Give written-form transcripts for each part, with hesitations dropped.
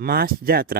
Mass జాతర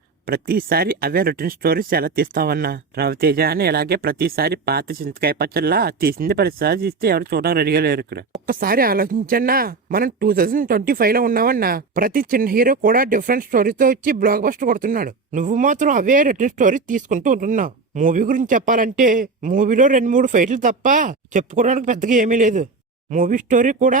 ప్రతిసారి అవే routine stories ఎలా తీస్తావన్నా? రవితేజ అని ఇలాగే ప్రతిసారి పాత చింతకాయ పచ్చళ్ళ తీసింది ప్రతిసారి తీస్తే ఎవరు చూడడం రెడీగా లేరు ఇక్కడ. ఒక్కసారి ఆలోచించన్నా, మనం 2025లో ఉన్నామన్నా. ప్రతి చిన్న హీరో కూడా డిఫరెంట్ స్టోరీతో వచ్చి బ్లాక్ బస్టర్ కొడుతున్నాడు. నువ్వు మాత్రం అవే రొటీన్ స్టోరీ తీసుకుంటూ ఉంటున్నావు. మూవీ గురించి చెప్పాలంటే మూవీలో 2-3 ఫైట్లు తప్ప చెప్పుకోవడానికి పెద్దగా ఏమీ లేదు. మూవీ స్టోరీ కూడా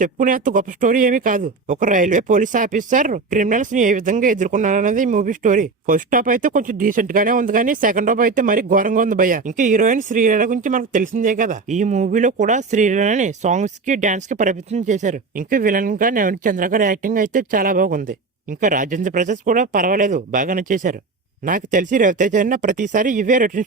చెప్పుకునేంత గొప్ప స్టోరీ ఏమీ కాదు. ఒక రైల్వే పోలీస్ ఆఫీసర్ క్రిమినల్స్ ని ఏ విధంగా ఎదుర్కొన్నారన్నది మూవీ స్టోరీ. ఫస్ట్ హాఫ్ అయితే కొంచెం డీసెంట్ గానే ఉంది, కానీ సెకండ్ హాఫ్ అయితే మరి ఘోరంగా ఉంది భయ్య. ఇంకా హీరోయిన్ శ్రీలీల గురించి మనకు తెలిసిందే కదా. ఈ మూవీలో కూడా శ్రీలీలని సాంగ్స్ కి డాన్స్ కి పరిమితం చేశారు. ఇంకా విలన్ గా నవీన్ చంద్ర గారి యాక్టింగ్ అయితే చాలా బాగుంది. ఇంకా రాజేంద్ర ప్రసాద్ కూడా పర్వాలేదు, బాగానే చేశారు. నాకు తెలిసి రవితేజ అన్న ప్రతిసారి ఇవే రొటీన్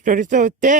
స్టోరీస్తో వస్తే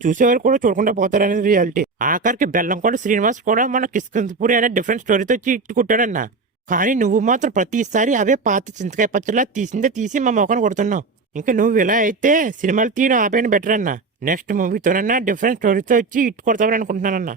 చూసేవారు కూడా చూడకుండా పోతారనేది రియాలిటీ. ఆఖరికి బెల్లంకొండ శ్రీనివాస్ కూడా మన కిష్కింధపురి అనే డిఫరెంట్ స్టోరీతో ఇట్టుకుంటాడన్న. కానీ నువ్వు మాత్రం ప్రతిసారి అవే పాత చింతకాయ పచ్చలా తీసిందే తీసి మా మొఖాన్ని కొడుతున్నావు. ఇంకా నువ్వు ఇలా అయితే సినిమాలు తీయడం ఆపేయడం బెటర్ అన్న. నెక్స్ట్ మూవీతోనన్నా డిఫరెంట్ స్టోరీతో వచ్చి ఇట్టు కొడతావని అనుకుంటున్నానన్నా.